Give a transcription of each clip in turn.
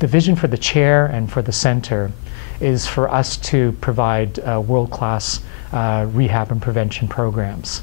The vision for the chair and for the center is for us to provide world-class rehab and prevention programs.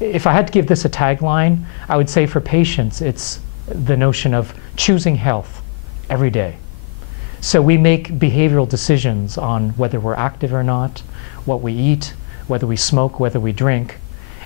If I had to give this a tagline, I would say for patients, it's the notion of choosing health every day. So we make behavioral decisions on whether we're active or not, what we eat, whether we smoke, whether we drink,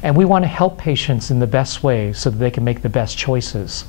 and we want to help patients in the best way so that they can make the best choices.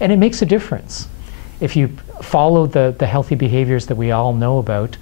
And it makes a difference. If you follow the healthy behaviors that we all know about,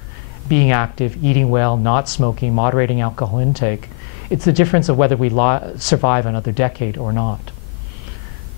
being active, eating well, not smoking, moderating alcohol intake, it's the difference of whether we survive another decade or not.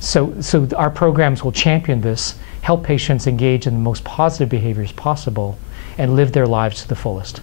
So our programs will champion this, help patients engage in the most positive behaviors possible, and live their lives to the fullest.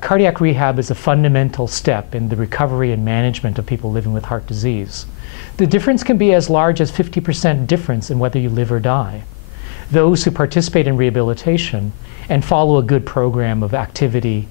Cardiac rehab is a fundamental step in the recovery and management of people living with heart disease. The difference can be as large as 50% difference in whether you live or die. Those who participate in rehabilitation and follow a good program of activity,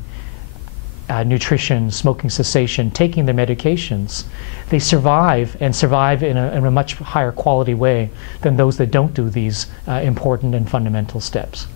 nutrition, smoking cessation, taking their medications, they survive, and survive in a much higher quality way than those that don't do these important and fundamental steps.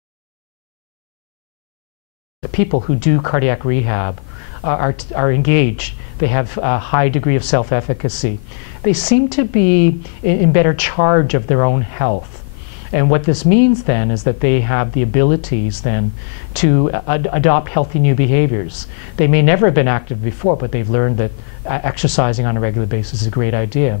The people who do cardiac rehab are engaged. They have a high degree of self-efficacy. They seem to be in better charge of their own health. And what this means then is that they have the abilities then to adopt healthy new behaviors. They may never have been active before, but they've learned that exercising on a regular basis is a great idea.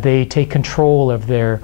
They take control of their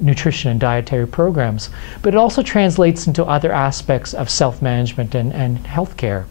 nutrition and dietary programs, but it also translates into other aspects of self-management and health care.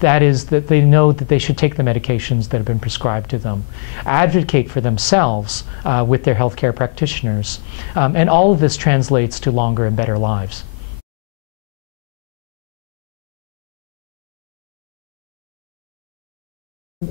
That is, that they know that they should take the medications that have been prescribed to them, advocate for themselves with their healthcare practitioners, and all of this translates to longer and better lives.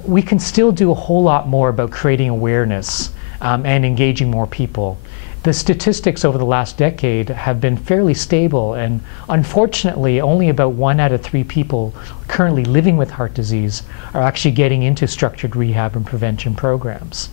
We can still do a whole lot more about creating awareness and engaging more people. The statistics over the last decade have been fairly stable, and unfortunately only about 1 out of 3 people currently living with heart disease are actually getting into structured rehab and prevention programs.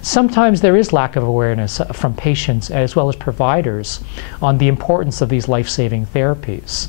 Sometimes there is lack of awareness from patients as well as providers on the importance of these life-saving therapies.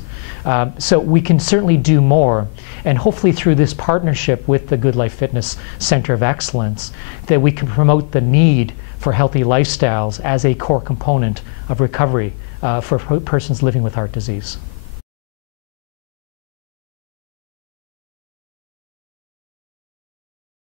So we can certainly do more, and hopefully through this partnership with the GoodLife Centre of Excellence, that we can promote the need for healthy lifestyles as a core component of recovery for persons living with heart disease.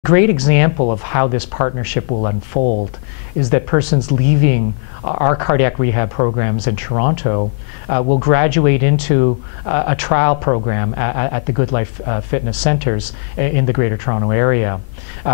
A great example of how this partnership will unfold is that persons leaving our cardiac rehab programs in Toronto will graduate into a trial program at the GoodLife Fitness Centres in the Greater Toronto area.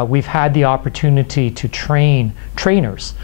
We've had the opportunity to train trainers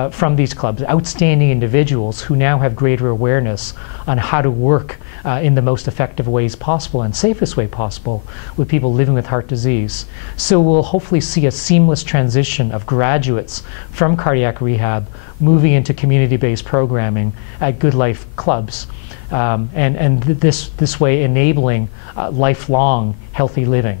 from these clubs, outstanding individuals who now have greater awareness on how to work in the most effective ways possible and safest way possible with people living with heart disease. So we'll hopefully see a seamless transition of graduates from cardiac rehab moving into community-based programming at GoodLife clubs, and this way enabling lifelong healthy living.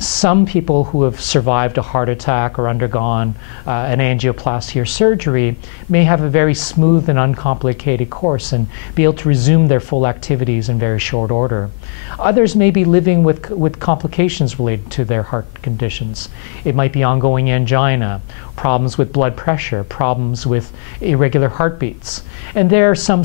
Some people who have survived a heart attack or undergone an angioplasty or surgery may have a very smooth and uncomplicated course and be able to resume their full activities in very short order. Others may be living with complications related to their heart conditions. It might be ongoing angina, problems with blood pressure, problems with irregular heartbeats. And there are some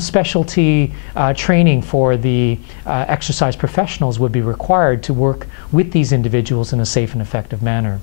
specialty training for the exercise professionals would be required to work with these individuals in a safe and effective manner.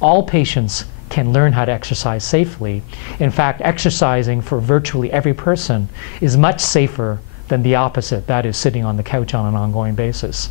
All patients can learn how to exercise safely. In fact, exercising for virtually every person is much safer than the opposite, that is sitting on the couch on an ongoing basis.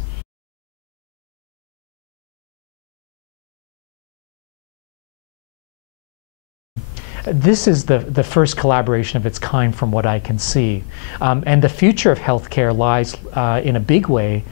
This is the first collaboration of its kind from what I can see. And the future of healthcare lies in a big way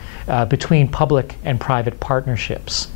between public and private partnerships.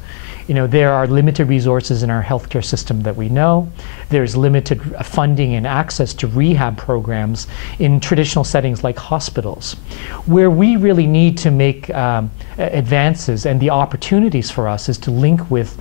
There are limited resources in our healthcare system that we know. There's limited funding and access to rehab programs in traditional settings like hospitals. Where we really need to make advances, and the opportunities for us is to link with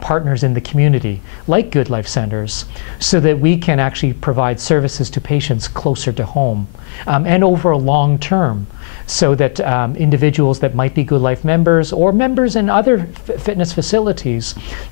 partners in the community, like GoodLife Centers, so that we can actually provide services to patients closer to home and over a long term, so that individuals that might be GoodLife members or members in other fitness facilities,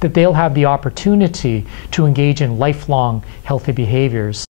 that they'll have the opportunity to engage in lifelong healthy behaviors.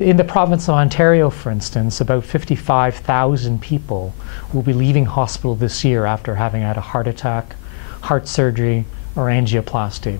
In the province of Ontario, for instance, about 55,000 people will be leaving hospital this year after having had a heart attack, heart surgery, or angioplasty.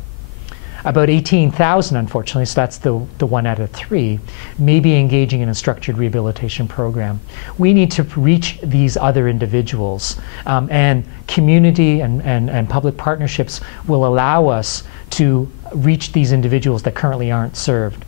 About 18,000, unfortunately, so that's the 1 out of 3, may be engaging in a structured rehabilitation program. We need to reach these other individuals, and community and public partnerships will allow us to reach these individuals that currently aren't served.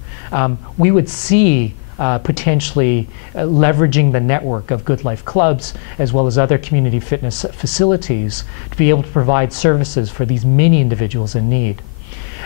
We would see potentially leveraging the network of GoodLife clubs as well as other community fitness facilities to be able to provide services for these many individuals in need.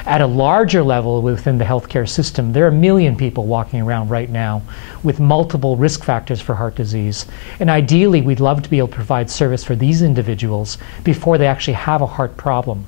At a larger level within the healthcare system, there are 1 million people walking around right now with multiple risk factors for heart disease. And ideally, we'd love to be able to provide service for these individuals before they actually have a heart problem.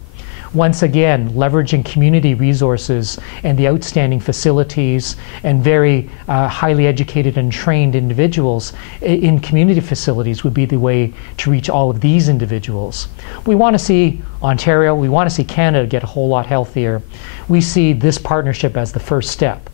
Once again, leveraging community resources and the outstanding facilities and very highly educated and trained individuals in community facilities would be the way to reach all of these individuals. We want to see Ontario, we want to see Canada get a whole lot healthier. We see this partnership as the first step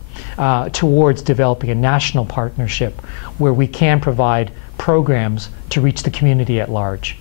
towards developing a national partnership where we can provide programs to reach the community at large.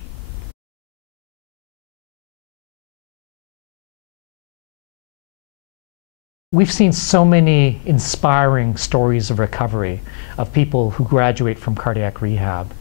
We've seen so many inspiring stories of recovery of people who graduate from cardiac rehab.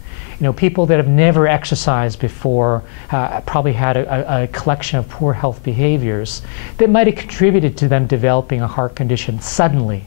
People that have never exercised before, probably had a collection of poor health behaviors that might have contributed to them developing a heart condition suddenly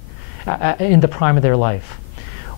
in the prime of their life.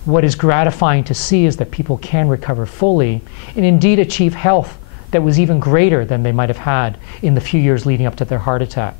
What is gratifying to see is that people can recover fully and indeed achieve health that was even greater than they might have had in the few years leading up to their heart attack.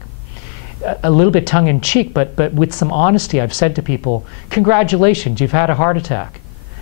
A little bit tongue-in-cheek, but with some honesty, I've said to people, congratulations, you've had a heart attack.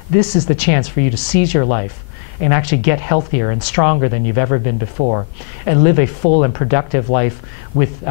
This is the chance for you to seize your life and actually get healthier and stronger than you've ever been before and live a full and productive life with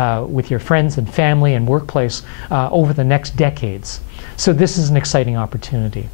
your friends and family and workplace over the next decades. So this is an exciting opportunity.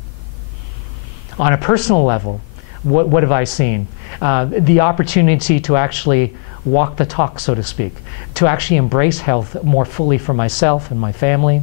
On a personal level, what have I seen? The opportunity to actually walk the talk, so to speak, to actually embrace health more fully for myself and my family.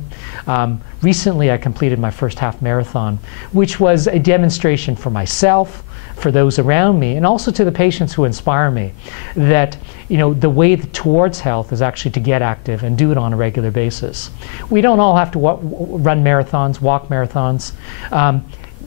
Recently, I completed my first half marathon, which was a demonstration for myself, for those around me, and also to the patients who inspire me, that the way towards health is actually to get active and do it on a regular basis. We don't all have to run marathons, walk marathons.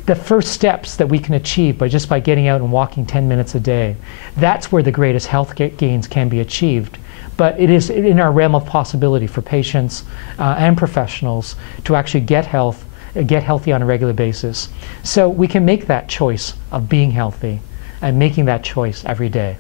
The first steps that we can achieve by getting out and walking 10 minutes a day, that's where the greatest health gains can be achieved. But it is in our realm of possibility for patients and professionals to actually get healthy on a regular basis. So we can make that choice of being healthy and making that choice every day.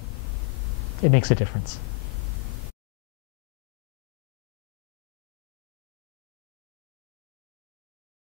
It makes a difference.